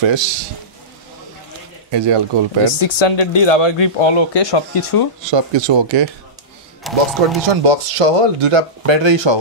Fresh এই যে alcohol pad 600D rubber grip all okay সবকিছু ওকে বক্স কন্ডিশন বক্স সহ দুইটা ব্যাটারি সহ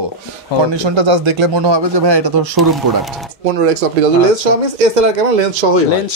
কন্ডিশনটা জাস্ট দেখলে মনে হবে যে ভাই এটা তো showroom product 15x optical lens সহ মিন্স এসএলআর ক্যামেরা লেন্স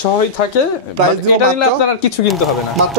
সহই থাকে প্রাইস এটা নিলে আপনার আর কিছু কিনতে হবে না মাত্র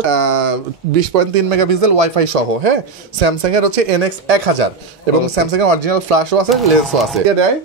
20.3 মেগাপিক্সেল ওয়াইফাই সহ হ্যাঁ স্যামসাং এর হচ্ছে NX 1000 এবং স্যামসাং এর অরিজিনাল ফ্ল্যাশও আছে লেন্সও আছে দেয়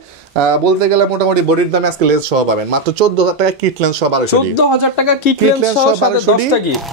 বলতে গেলে মোটামুটি বডির দামে আজকে লেন্স সহ পাবেন মাত্র 14000 টাকা কিট লেন্স সহ 14000 টাকা কিট লেন্স সহ সাথে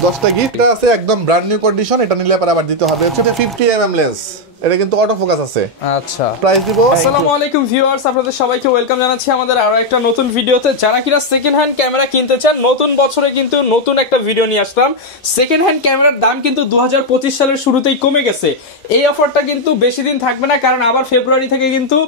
10টা গিফট এটা আছে একদম ব্র্যান্ড নিউ কন্ডিশন এটা নিলে আবার দিতে হবে হচ্ছে 50mm লেন্স এটা কিন্তু অটো ফোকাস আছে আচ্ছা প্রাইস দিব আসসালামু আলাইকুম ভিউয়ার্স আপনাদের সবাইকে ওয়েলকাম জানাচ্ছি আমাদের আরো একটা নতুন ভিডিওতে যারা কিনা সেকেন্ড হ্যান্ড ক্যামেরা কিনতে চান নতুন বছরে কিন্তু নতুন একটা ভিডিও নিয়ে আসলাম সেকেন্ড হ্যান্ড ক্যামেরার দাম কিন্তু 2025 সালের শুরুতেই কমে গেছে এই অফারটা কিন্তু বেশি দিন থাকবে না কারণ আবার ফেব্রুয়ারি থেকে কিন্তু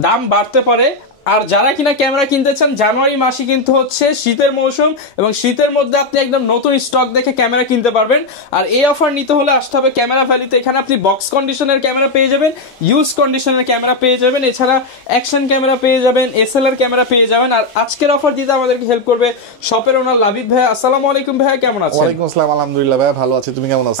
দাম বাড়তে পারে আর যারা কিনা ক্যামেরা কিনতে চান জানুয়ারি মাসে কিন্তু হচ্ছে শীতের মৌসুম এবং শীতের মধ্যে আপনি একদম নতুন স্টক দেখে ক্যামেরা কিনতে পারবেন আর এই অফার নিতে হলে আসতে হবে ক্যামেরা ভ্যালিতে এখানে আপনি বক্স কন্ডিশনের ক্যামেরা পেয়ে যাবেন ইউজ কন্ডিশনের ক্যামেরা পেয়ে যাবেন এছাড়া অ্যাকশন ক্যামেরা পেয়ে যাবেন এসএলআর ক্যামেরা পেয়ে যাবেন আর আজকের অফার দিতে আমাদেরকে হেল্প করবে শপের ওনার লাবিব ভাই আসসালামু আলাইকুম ভাই কেমন আছেন ওয়ালাইকুম আসসালাম আলহামদুলিল্লাহ ভাই ভালো আছি তুমি কেমন আছো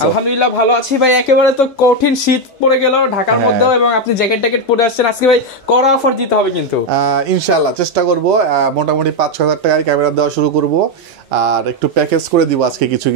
আলহামদুলিল্লাহ ভালো আছি ভাই একেবারে তো কঠিন শীত পড়ে গেল ঢাকার মধ্যেও এবং আপনি জ্যাকেট পরে আসছেন আজকে ভাই কড়া অফার দিতে হবে কিন্তু ইনশাআল্লাহ চেষ্টা করব মোটামুটি 5-6 টাকায় ক্যামেরা দেওয়া শুরু করব আর একটু প্যাকেজ করে দিব আজকে কিছু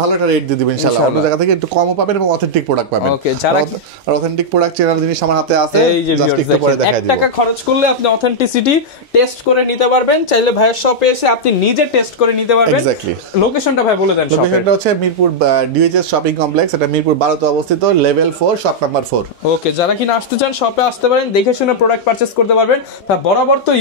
ভালো একটা রেট দিয়ে দিব ইনশাআল্লাহ অন্য জায়গা থেকে একটু কমও পাবেন এবং অথেন্টিক প্রোডাক্ট পাবেন ওকে যারা আর অথেন্টিক প্রোডাক্ট চেনার জিনিস আমার হাতে আছে জাস্ট একটু পরে দেখাই দিব 1 টাকা খরচ করলে আপনি অথেন্টিসিটি টেস্ট করে নিতে পারবেন চাইলে ভাইয়ের শপে এসে আপনি নিজে টেস্ট করে নিতে পারবেন এক্স্যাক্টলি লোকেশনটা ভাই বলে দেন লোকেশনটা হচ্ছে মিরপুর ডিএইচএস শপিং কমপ্লেক্স এটা মিরপুর 12 তে অবস্থিত লেভেল 4 শপ নাম্বার 4 ওকে যারা কিনা আসতে চান শপে আসতে পারেন দেখে শুনে প্রোডাক্ট পারচেজ করতে পারবেন বরাবর তো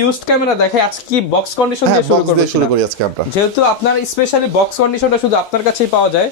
ইউজড ক্যামেরা দেখাই আজকে কি বক্স কন্ডিশন দিয়ে শুরু করি আজকে আমরা যেহেতু আপনার স্পেশালি বক্স কন্ডিশনটা শুধু আপনার কাছেই পাওয়া যায়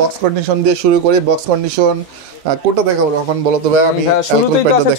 বক্স কন্ডিশন দিয়ে শুরু করি বক্স কন্ডিশন কোনটা দেখাবো এখন বলো তো ভাই আমি শুরুতেই তো আছে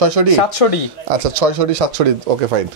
600D আচ্ছা 600D 700D ওকে ফাইন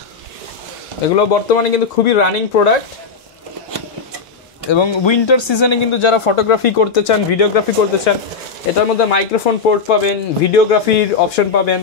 এগুলো বর্তমানে কিন্তু খুবই রানিং প্রোডাক্ট এবং উইন্টার সিজনে কিন্তু যারা ফটোগ্রাফি করতে চান ভিডিওগ্রাফি করতে চান এটার মধ্যে মাইক্রোফোন পোর্ট পাবেন ভিডিওগ্রাফির অপশন পাবেন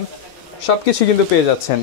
সবকিছু কিন্তু পেয়ে যাচ্ছেন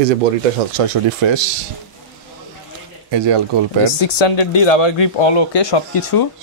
এই যে বডিটা 600D ফ্রেশ এই যে alcohol pad 600D rubber grip all okay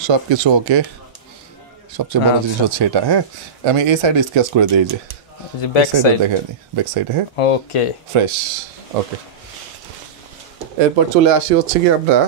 সবকিছু ওকে সবচেয়ে বড় জিনিস হচ্ছে এটা হ্যাঁ আমি এই সাইড স্কেচ করে দেই যে ব্যাক সাইড দেখাই ব্যাক সাইড হ্যাঁ ওকে ফ্রেশ ওকে এরপর চলে আসি হচ্ছে কি আমরা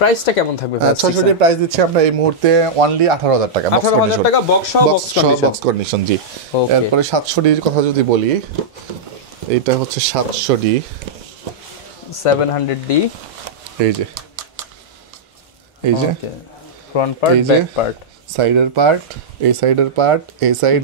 প্রাইসটা কেমন থাকবে 600D প্রাইস দিচ্ছি আমরা এই মুহূর্তে অনলি 18000 টাকা 18000 টাকা বক্স কন্ডিশন জি এরপরে 700D এর কথা যদি বলি এটা হচ্ছে 700D 700D এই যে ফ্রন্ট পার্ট ব্যাক পার্ট সাইডের পার্ট এই সাইডের পার্ট এই সাইড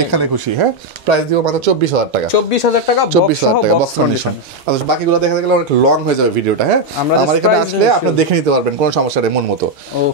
যেখানে খুশি হ্যাঁ প্রাইস দিব মাত্র 24000 টাকা 24000 টাকা বক্স কন্ডিশন আচ্ছা বাকিগুলো দেখা গেলে অনেক লং হয়ে যাবে ভিডিওটা হ্যাঁ আমার এখানে আসলে আপনি দেখে নিতে পারবেন কোনো সমস্যা নেই মন মতো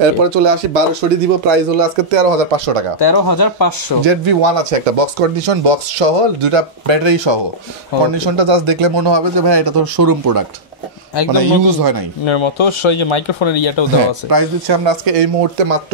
এরপর চলে আসি 1200D দিব প্রাইস হলো আজকে 13500 টাকা 13500 ZV-1 আছে একটা বক্স কন্ডিশন বক্স সহ দুইটা ব্যাটারি সহ কন্ডিশনটা জাস্ট দেখলে মনে হবে যে ভাই এটা তো শোরুম প্রোডাক্ট একদম ইউজ হয় নাই এর মতো সেই যে মাইক্রোফোনের ইয়াটাও দেওয়া আছে প্রাইস দিচ্ছি আমরা আজকে এই মুহূর্তে মাত্র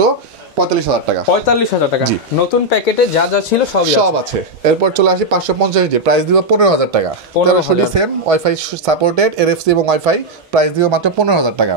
45000 টাকা 45000 টাকা নতুন প্যাকেটে যা আছে সব আছে এরপর চলে আসি 550 যে প্রাইস দিব 15000 টাকা 1300 সেম ওয়াইফাই সাপোর্টেড এনএফসি এবং ওয়াইফাই প্রাইস দিব মাত্র 15000 টাকা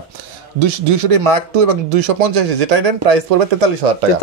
200D মার্ক 2 এবং 250 যেটাই নেন প্রাইস পড়বে 43000 টাকা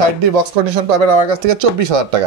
60D বক্স কন্ডিশন পাবেন আমার কাছ থেকে 24000 টাকা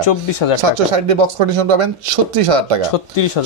760D বক্স কন্ডিশন পাবেন 36000 টাকা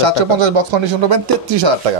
750 বক্স কন্ডিশন পাবেন 33000 টাকা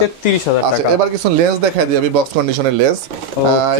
আচ্ছা এবার কিছু লেন্স দেখাই দিই আমি বক্স কন্ডিশনের লেন্স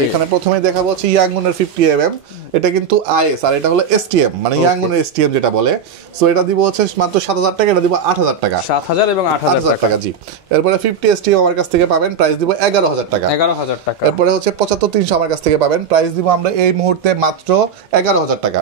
এখানে প্রথমেই দেখাবো হচ্ছে ইয়াংগুনের 50mm এটা কিন্তু আইএস আর এটা হলো এসটিএম মানে ইয়াংগুনের এসটিএম যেটা বলে সো এটা দিব হচ্ছে মাত্র 7000 টাকা এটা দিব 8000 টাকা 7000 এবং 8000 টাকা জি এরপরে 50 এসটিএম আমার কাছ থেকে পাবেন প্রাইস দিব 11000 টাকা 11000 টাকা এরপরে হচ্ছে 75300 আমার কাছ থেকে পাবেন প্রাইস দিব আমরা এই মুহূর্তে মাত্র 11000 টাকা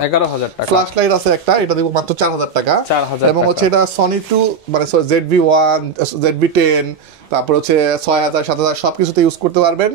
ফ্ল্যাশ লাইট আছে একটা এটা দিব মাত্র 4000 টাকা এবং হচ্ছে এটা সনি 2 মানে ZV-1 ZV-10 তারপর হচ্ছে 6000 7000 সবকিছুতে ইউজ করতে পারবেন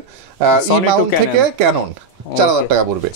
ই মাউন্ট থেকে ক্যানন 4000 টাকা পড়বে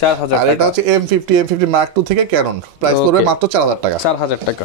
আর এটা হচ্ছে M50 Mark 2 থেকে ক্যানন প্রাইস পড়বে মাত্র 4000 টাকা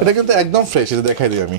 এটা কিন্তু একদম ফ্রেশ এটা দেখাই দিই আমি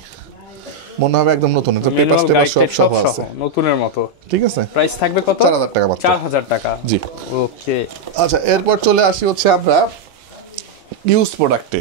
মনে হবে একদম নতুন তো পেপার সব আছে নতুনের মতো ঠিক আছে প্রাইস থাকবে কত 4000 টাকা মাত্র 4000 টাকা জি ওকে আচ্ছা এরপর চলে আসি হচ্ছে আমরা ইউজ প্রোডাক্টে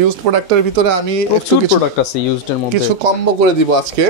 ইউজড প্রোডাক্টের ভিতরে আমি প্রচুর প্রোডাক্ট আছে ইউজড এর মধ্যে। কিছু কম্বো করে দিব আজকে,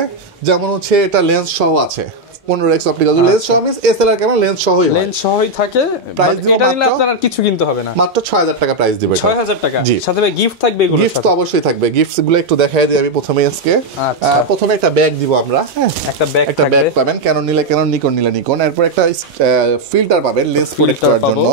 যেমন হচ্ছে এটা লেন্স সহ আছে 15x অপটিক্যাল লেন্স সহ, মিন্স এসএলআর ক্যামেরা লেন্স সহই হয়, লেন্স সহই থাকে। প্রাইস দিব এটা নিলে মাত্র আপনার আর কিছু কিনতে হবে না, মাত্র 6000 টাকা প্রাইস দিবে। 6000 টাকা, জি। সাথে ভাই গিফট থাকবে এগুলো, গিফট তো অবশ্যই থাকবে, গিফটস গুলো একটু দেখাই দিই আমি প্রথমে আজকে। প্রথমে একটা ব্যাগ দিব আমরা, হ্যাঁ একটা ব্যাগ একটা ব্যাগ পাবেন, ক্যানন নিলে ক্যানন, নিকন নিলে নিকন। এরপর একটা ফিল্টার পাবেন লেন্স প্রোটেক্ট করার জন্য।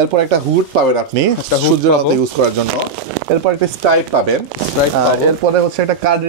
এরপর একটা হুড পাবেন আপনি সূর্যের আলোতে ইউজ করার জন্য। এরপর একটা স্ট্রাইপ পাবেন। এরপরে হচ্ছে একটা কার্ড,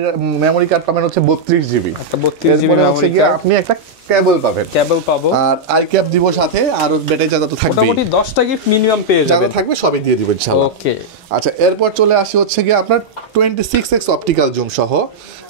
মেমোরি কার্ড পাবেন হচ্ছে 32 জিবি, একটা 32 জিবি মেমোরি কার্ড। আপনি একটা কেবল পাবেন, কেবল পাবো, আর আই ক্যাপ দিব সাথে, আর ব্যাটারি চার্জার তো থাকবেই। মোটামুটি 10টা গিফট মিনিমাম পেয়ে যাবেন, যা থাকবে সবই দিয়ে দিব ইনশাআল্লাহ। ওকে। আচ্ছা, এরপর চলে আসি হচ্ছে গিয়ে আপনার 26x অপটিক্যাল জুম সহ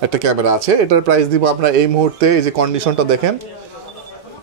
একটা ক্যামেরা আছে। এটার প্রাইস দিব আমরা এই মুহূর্তে, এই যে কন্ডিশনটা দেখেন,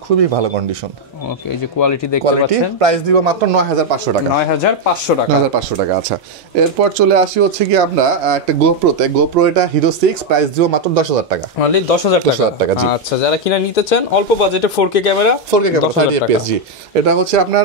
খুবই ভালো কন্ডিশন। ওকে, এই যে কোয়ালিটি দেখতে পাচ্ছেন, প্রাইস দিব মাত্র 9500 টাকা। 9500 টাকা, 9500 টাকা। আচ্ছা, এরপর চলে আসি হচ্ছে কি আমরা একটা গোপ্রো, এটা হিরো 6, প্রাইস দিব মাত্র 10000 টাকা, মানে 10000 টাকা। জি। আচ্ছা, যারা কিনা নিতে চান অল্প বাজেটে 4K ক্যামেরা, 30 fps। জি, এটা হচ্ছে আপনার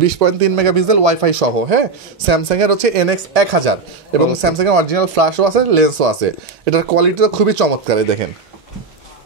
20.3 মেগাপিক্সেল ওয়াইফাই সহ, হ্যাঁ। স্যামসাং এর হচ্ছে NX 1000 এবং স্যামসাং এর অরিজিনাল ফ্ল্যাশও আছে, লেন্সও আছে। এটার কোয়ালিটিটা খুবই চমৎকার, এই দেখেন,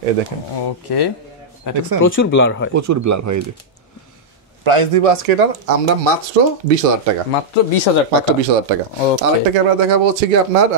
এই দেখেন। ওকে, প্রচুর ব্লার হয়, প্রচুর ব্লার হয়। যে প্রাইস দিব আজকে এটার আমরা মাত্র 20000 টাকা, মাত্র 20000 টাকা, মাত্র 20000 টাকা। আরেকটা ক্যামেরা দেখাবো হচ্ছে কি আপনার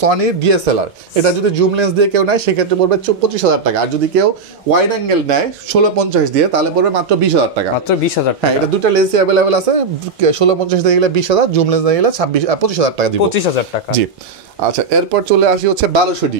সনির DSLR। এটা যদি জুম লেন্স দিয়ে কেউ নেয় সেক্ষেত্রে পড়বে 25000 টাকা, আর যদি কেউ ওয়াইড অ্যাঙ্গেল নেয় 1650 দিয়ে তাহলে পড়বে মাত্র 20000 টাকা, মাত্র 20000 টাকা। হ্যাঁ, এটা দুটো লেন্সই অ্যাভেলেবেল আছে। 1650 দিয়ে গেলে 20000, জুম লেন্স দিয়ে গেলে 25000 টাকা দিব, 25000 টাকা। জি। আচ্ছা, এরপর চলে আসি হচ্ছে 1200D।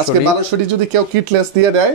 আজকে 1200D যদি কেউ কিট লেন্স দিয়ে দেয়,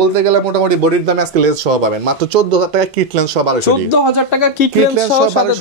বলতে গেলে মোটামুটি বডির দামে আজকে লেন্স সহ পাবেন মাত্র 14000 টাকা কিট লেন্স সহ 1200D। 14000 টাকা কিট লেন্স সহ, সাথে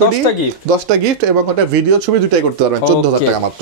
10টা গিফট এবং ওটা ভিডিও ছবি দুটাই করতে পারবেন 14000 টাকা মাত্র।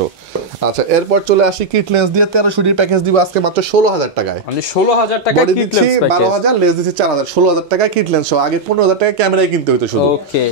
আচ্ছা, এরপর চলে আসি কিট লেন্স দিয়ে 1300D প্যাকেজ দিব আজকে মাত্র 16000 টাকায়, মানে 16000 টাকা কিট লেন্স প্যাকেজ, 12000 লেন্স দিচ্ছি 4000, 16000 টাকা কিট লেন্স সহ। আগে 15000 টাকা ক্যামেরাই কিনতে হতো শুধু। ওকে।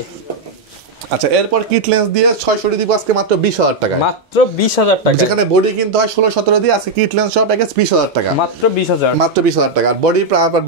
আচ্ছা, এরপর কিট লেন্স দিয়ে 600D দিব আজকে মাত্র 20000 টাকা, মাত্র 20000 টাকা। যেখানে বডি কিনতে হয় 16-17 দিয়ে, আজকে কিট লেন্স সহ প্যাকেজ 20000 টাকা, মাত্র 20000, মাত্র 20000 টাকা। আর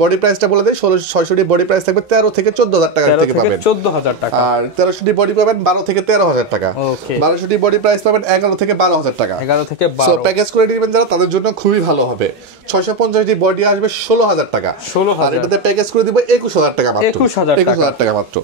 বডি প্রাইসটা বলে দেই, 600D বডি প্রাইস থাকবে 13 থেকে 14000 টাকা থেকে পাবেন, 14000 টাকা। আর 1300D বডি পাবেন 12 থেকে 13000 টাকা। ওকে। 1200D বডি প্রাইস পাবেন 11 থেকে 12000 টাকা, 11 থেকে 12। সো প্যাকেজ করে নেবেন যারা, তাদের জন্য খুবই ভালো হবে। 650D বডি আসবে 16000 টাকা, 16000, আর এটাতে প্যাকেজ করে দিব 21000 টাকা মাত্র, 21000 টাকা মাত্র।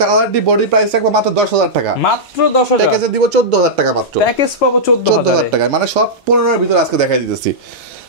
4000D বডি প্রাইস থাকবে মাত্র 10000 টাকা, মাত্র 10000। প্যাকেজে দিব 14000 টাকা মাত্র, প্যাকেজ পাবো 14000 টাকা, মানে সব 15 এর ভিতরে আজকে দেখাই দিতেছি।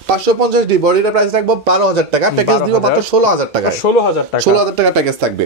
550D বডির প্রাইস রাখবো 12000 টাকা, প্যাকেজ দিব মাত্র 16000 টাকা, 16000 টাকা, 16000 টাকা প্যাকেজ থাকবে।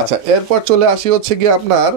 আচ্ছা, এরপর চলে আসি হচ্ছে কি আপনার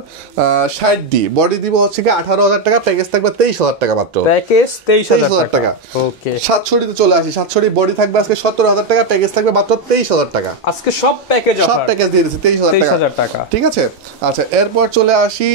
60D বডি দিব হচ্ছে কি 18000 টাকা, প্যাকেজ থাকবে 23000 টাকা মাত্র, প্যাকেজ 23000 টাকা। ওকে। 700D তে চলে আসি, 700D বডি থাকবে আজকে 17000 টাকা, প্যাকেজ থাকবে মাত্র 23000 টাকা। আজকে সব প্যাকেজ অফার, সব প্যাকেজ দিয়ে দিয়েছি 23000 টাকা, ঠিক আছে। আচ্ছা, এরপর চলে আসি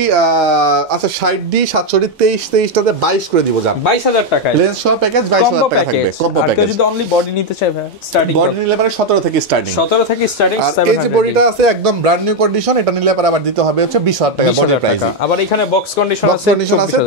আচ্ছা 60D 700D 23টাতে 22 করে দিব, জান 22000 টাকা লেন্স সহ প্যাকেজ 22000 টাকা থাকবে, কম্বো আর প্যাকেজ। যদি অনলি বডি নিতে চাই ভাই, স্টার্টিং বডি নিলে পরে 17 থেকে স্টার্টিং, 17 থেকে স্টার্টিং। আর এই যে বডিটা আছে একদম ব্র্যান্ড নিউ কন্ডিশন, এটা নিলে পরে আবার দিতে হবে হচ্ছে 20000 টাকা বডি প্রাইস। আবার এখানে বক্স কন্ডিশন আছে,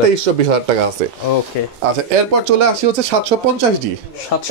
23000 টাকা আছে। ওকে। আচ্ছা, এরপর চলে আসি হচ্ছে 750D।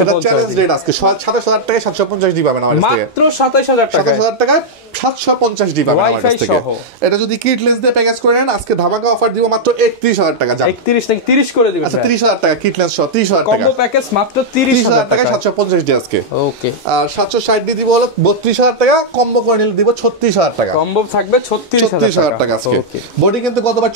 এটা চ্যালেঞ্জ রেট আজকে 27000 টাকায় 750D পাবেন আমার কাছ থেকে, মাত্র 27000 টাকা, 27000 টাকায় 750D পাবেন আমার কাছ থেকে। এটা যদি কিট লেন্স দিয়ে প্যাকেজ করে নেন আজকে ধামাকা অফার দিব মাত্র 31000 টাকা, 31 থেকে 30 করে দিবেন। আচ্ছা, 30000 টাকা কিট লেন্স সহ, 30000 টাকা কম্বো প্যাকেজ মাত্র 30000 টাকা, 750D আজকে। ওকে। আর 760D দিব হলো 32000 টাকা, কম্বো করে নিলে দিব 36000 টাকা, কম্বো থাকবে 36000 টাকা আজকে। বডি কিন্তু গতবার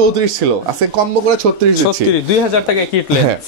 34 ছিল, আজকে কম্বো করে 36 দিচ্ছি, 2000 টাকা কিট লেন্স।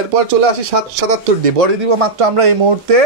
এরপর চলে আসি 77D বডি দিব মাত্র আমরা এই মুহূর্তে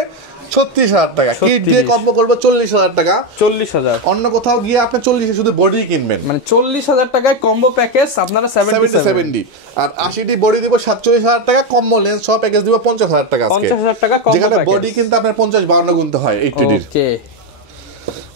36000 টাকা, কিট দিয়ে কম্বো করব 40000 টাকা, 40000। অন্য কোথাও গিয়ে আপনি 40 শুধু বডি কিনবেন, মানে 40000 টাকায় কম্বো প্যাকেজ আপনারা 77D। আর 80D বডি দিব 47000 টাকা, কম্বো লেন্স সহ প্যাকেজ দিব 50000 টাকা আজকে, 50000 টাকা কম্বো যেখানে প্যাকেজ। বডি কিন্তু আপনার 50-52 গুনতে হয় 80D। ওকে।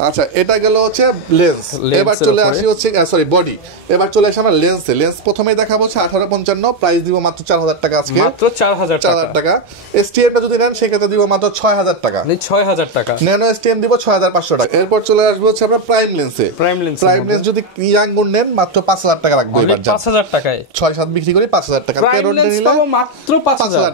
আচ্ছা, এটা গেল হচ্ছে লেন্স। এবার চলে আসি হচ্ছে সরি বডি, এবার চলে আসি আমরা লেন্সে। লেন্স প্রথমেই দেখাবো হচ্ছে 1855, প্রাইস দিব মাত্র 4000 টাকা আজকে, মাত্র 4000 টাকা। এসটিএম টা যদি নেন সেক্ষেত্রে দিব মাত্র 6000 টাকা, 6000 টাকা। ন্যানো এসটিএম দিব 6500 টাকা। এরপর চলে আসবে হচ্ছে আমরা প্রাইম লেন্সে। প্রাইম লেন্স যদি ইয়াং গুণ নেন মাত্র 5000 টাকা লাগবে, এবার 5000 টাকায় 6-7 বিক্রি করি 5000 টাকা। ক্যানন নিলে মাত্র 5000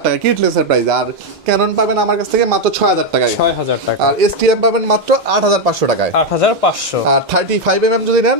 টাকা কিট লেন্সের প্রাইস, আর ক্যানন পাবেন আমার কাছ থেকে মাত্র 6000 টাকায়, 6000 টাকা। আর এসটিএম পাবেন মাত্র 8500 টাকা। টাকায়। 8500। আর 35mm যদি নেন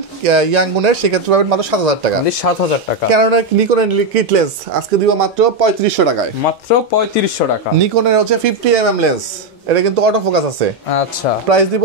ইয়াংগুনের সেক্ষেত্রে পাবেন মাত্র 7000 টাকা। 7000 টাকা। ক্যানোনের নিকনের লিকুইড লেন্স আজকে দিব মাত্র 3500 টাকায়। মাত্র 3500 টাকা। নিকনের হচ্ছে 50mm লেন্স, এটা কিন্তু অটো ফোকাস আছে। আচ্ছা, প্রাইস দিব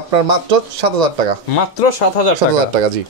আপনার মাত্র 7000 টাকা। মাত্র 7000 টাকা। জি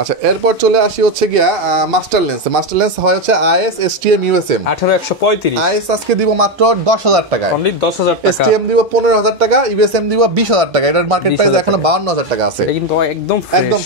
আচ্ছা, এরপর চলে আসি হচ্ছে গিয়া মাস্টার লেন্স। মাস্টার লেন্স হয় হচ্ছে আইএস এসটিএম ইউএসএম 18135। আইএস আজকে দিব মাত্র 10000 টাকা, অনলি 10000 টাকা। এসটিএম দিব 15000 টাকা, ইউএসএম দিব 20000 টাকা। এটার মার্কেট প্রাইস এখনো 52000 টাকা আছে। এটা কিন্তু একদম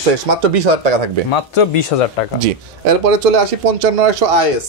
ফ্রেশ, মাত্র 20000 টাকা থাকবে। মাত্র 20000 টাকা। জি, এরপরে চলে আসি 55900 আইএস।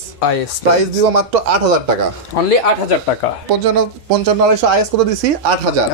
প্রাইস দিব মাত্র 8000 টাকা, অনলি 8000 টাকা। 55900 আইএস কত দিছি? 8000।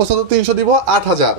75300 দিব 8000।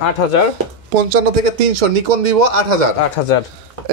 55 থেকে 300 নিকন দিব 8000।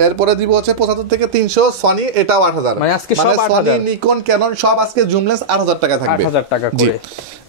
এরপরে দিব হচ্ছে 75 থেকে 300 সনি, এটাও 8000। মানে আজকে সব 8000। সনি, নিকন, ক্যানন সব আজকে জুম লেন্স 8000 টাকা থাকবে। 8000 টাকা করে।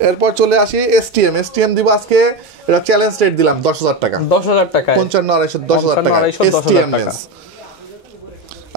এরপর চলে আসি এসটিএম দিব আজকে, এটা চ্যালেঞ্জ রেট দিলাম 10000 টাকা। 10000 টাকা। 55900 10000 টাকা এসটিএম লেন্স।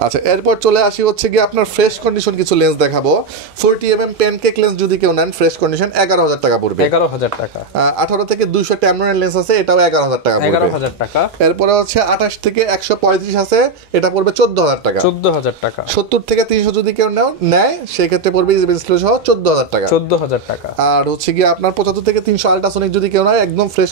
আচ্ছা, এরপর চলে আসি হচ্ছে কি আপনার ফ্রেশ কন্ডিশন কিছু লেন্স দেখাবো। 40mm প্যানকেক লেন্স যদি কেউ নেন ফ্রেশ কন্ডিশন 11000 টাকা পড়বে। 11000 টাকা। 18 থেকে 200 ট্যামরনের লেন্স আছে, এটাও 11000 টাকা পড়বে। 11000 টাকা। এরপর হচ্ছে 28 থেকে 135 আছে, এটা পড়বে 14000 টাকা। 14000 টাকা। 70 থেকে 300 যদি কেউ নেয় সেই ক্ষেত্রে পড়বে ডিসপ্লে সহ 14000 টাকা। 14000 টাকা। আর হচ্ছে কি আপনার 75 থেকে 300 আল্ট্রাসোনিক যদি কেউ নেয় একদম ফ্রেশ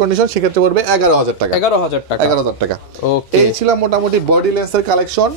কন্ডিশন সেক্ষেত্রে পড়বে 11000 টাকা। 11000 টাকা। 11000 টাকা। ওকে, এই ছিল মোটামুটি বডি লেন্সের কালেকশন।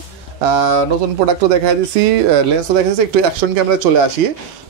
নতুন প্রোডাক্টও দেখাই দিছি, লেন্সও দেখাই দিছি। একটু অ্যাকশন ক্যামেরায় চলে আসি।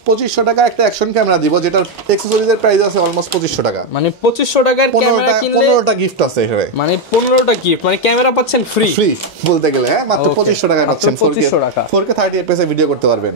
2500 টাকা একটা অ্যাকশন ক্যামেরা দিব, যেটার অ্যাকসেসরিজের প্রাইস আছে অলমোস্ট 2500 টাকা। মানে 2500 টাকার ক্যামেরা কিনলে 15টা গিফট আছে এখানে। মানে 15টা গিফট, মানে ক্যামেরা পাচ্ছেন ফ্রি বলতে গেলে, হ্যাঁ, মাত্র 2500 টাকায় পাচ্ছেন 4K 30 fps এ ভিডিও করতে পারবেন।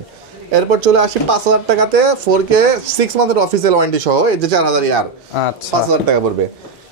এরপর চলে আসি 5000 টাকাতে 4K 6 মান্থের অফিসিয়াল ওয়ারেন্টি সহ, এই যে 4000 ইয়ার। আচ্ছা, 5000 টাকা পড়বে।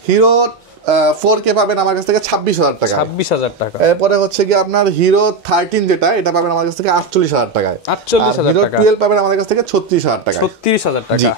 হিরো 4K পাবেন আমার কাছ থেকে 26000 টাকা। 26000 টাকা। এরপরে হচ্ছে কি আপনার হিরো 13 যেটা, এটা পাবেন আমার কাছ থেকে 48000 টাকায়। 48000 হিরো টাকা। 12 পাবেন আমাদের কাছ থেকে 36000 টাকা। 36000 টাকা।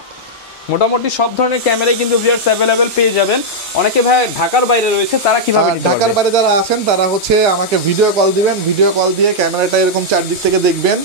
মোটামুটি সব ধরনের ক্যামেরাই কিন্তু ভিউয়ার্স अवेलेबल পেয়ে যাবেন। অনেকে ভাই ঢাকার বাইরে রয়েছে, তারা কিভাবে নিতে পারবে? ঢাকার বাইরে যারা আছেন তারা হচ্ছে আমাকে ভিডিও কল দিবেন। ভিডিও কল দিয়ে ক্যামেরাটা এরকম চারদিক থেকে দেখবেন,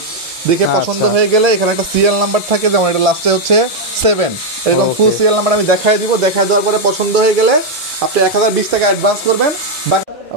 দেখে পছন্দ হয়ে গেলে এখানে একটা সিরিয়াল নাম্বার থাকে, যেমন এটা লাস্টে হচ্ছে 7, এরকম ফুল সিরিয়াল নাম্বার আমি দেখাই দিব। দেখাই দেওয়ার পরে পছন্দ হয়ে গেলে আপনি 1020 টাকা অ্যাডভান্স করবেন,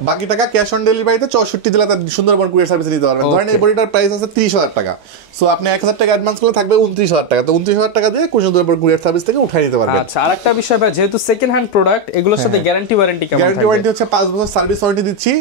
বাকি টাকা ক্যাশ অন ডেলিভারিতে 64 জেলাতে সুন্দরবন কুরিয়ার সার্ভিসে দিতে পারবেন। ধরেন এই বডিটার প্রাইস আছে 30000 টাকা, সো আপনি 1000 টাকা অ্যাডভান্স করলে থাকবে 29000 টাকা। তো 29000 টাকা দিয়ে সুন্দরবন কুরিয়ার সার্ভিস থেকে উঠাই নিতে পারবেন। আচ্ছা, আরেকটা বিষয় ভাই, যেহেতু সেকেন্ড হ্যান্ড প্রোডাক্ট, এগুলোর সাথে গ্যারান্টি ওয়ারেন্টি কেমন থাকবে? গ্যারান্টি ওয়ারেন্টি হচ্ছে 5 বছর সার্ভিস ওয়ারেন্টি দিচ্ছি,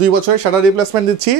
2 বছরের শাটার রিপ্লেসমেন্ট দিচ্ছি,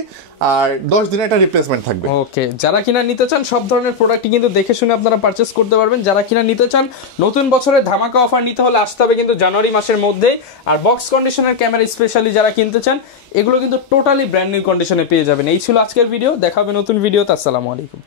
আর 10 দিনের একটা রিপ্লেসমেন্ট থাকবে। ওকে, যারা কিনা নিতে চান সব ধরনের প্রোডাক্টই কিন্তু দেখে শুনে আপনারা পারচেজ করতে পারবেন। যারা কিনা নিতে চান নতুন বছরে ধামাকা অফার নিতে হলে আসতে হবে কিন্তু জানুয়ারি মাসের মধ্যেই। আর বক্স কন্ডিশনের ক্যামেরা স্পেশালি যারা কিনতে চান এগুলো কিন্তু টোটালি ব্র্যান্ড নিউ কন্ডিশনে পেয়ে যাবেন। এই ছিল আজকের ভিডিও, দেখা হবে নতুন ভিডিওতে। আসসালামু আলাইকুম।